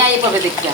আমি এইভাবে দেখি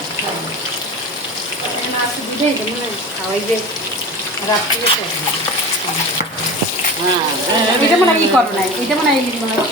এটা মনে হয় ই করো নাই, এটা মনে হয়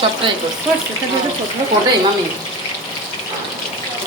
সবটাই ওটাই মামি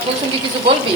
বলছেন কি কিছু বলবি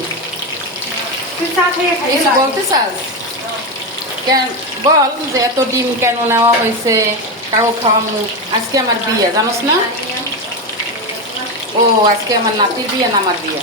তুই চা খেয়ে কিছু বলতে চাস কেন বল যে এত ডিম কেন নেওয়া হয়েছে কারো খাওয়ানো আজকে আমার বিয়ে জানোস না ও আজকে আমার নাতির বিয়ে না আমার বিয়ে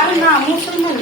আরে না মুসলমান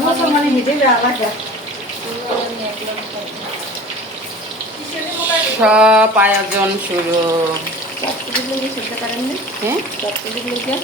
মুসলমানি নিতে আলাদা সব আয়োজন শুরু হ্যাঁ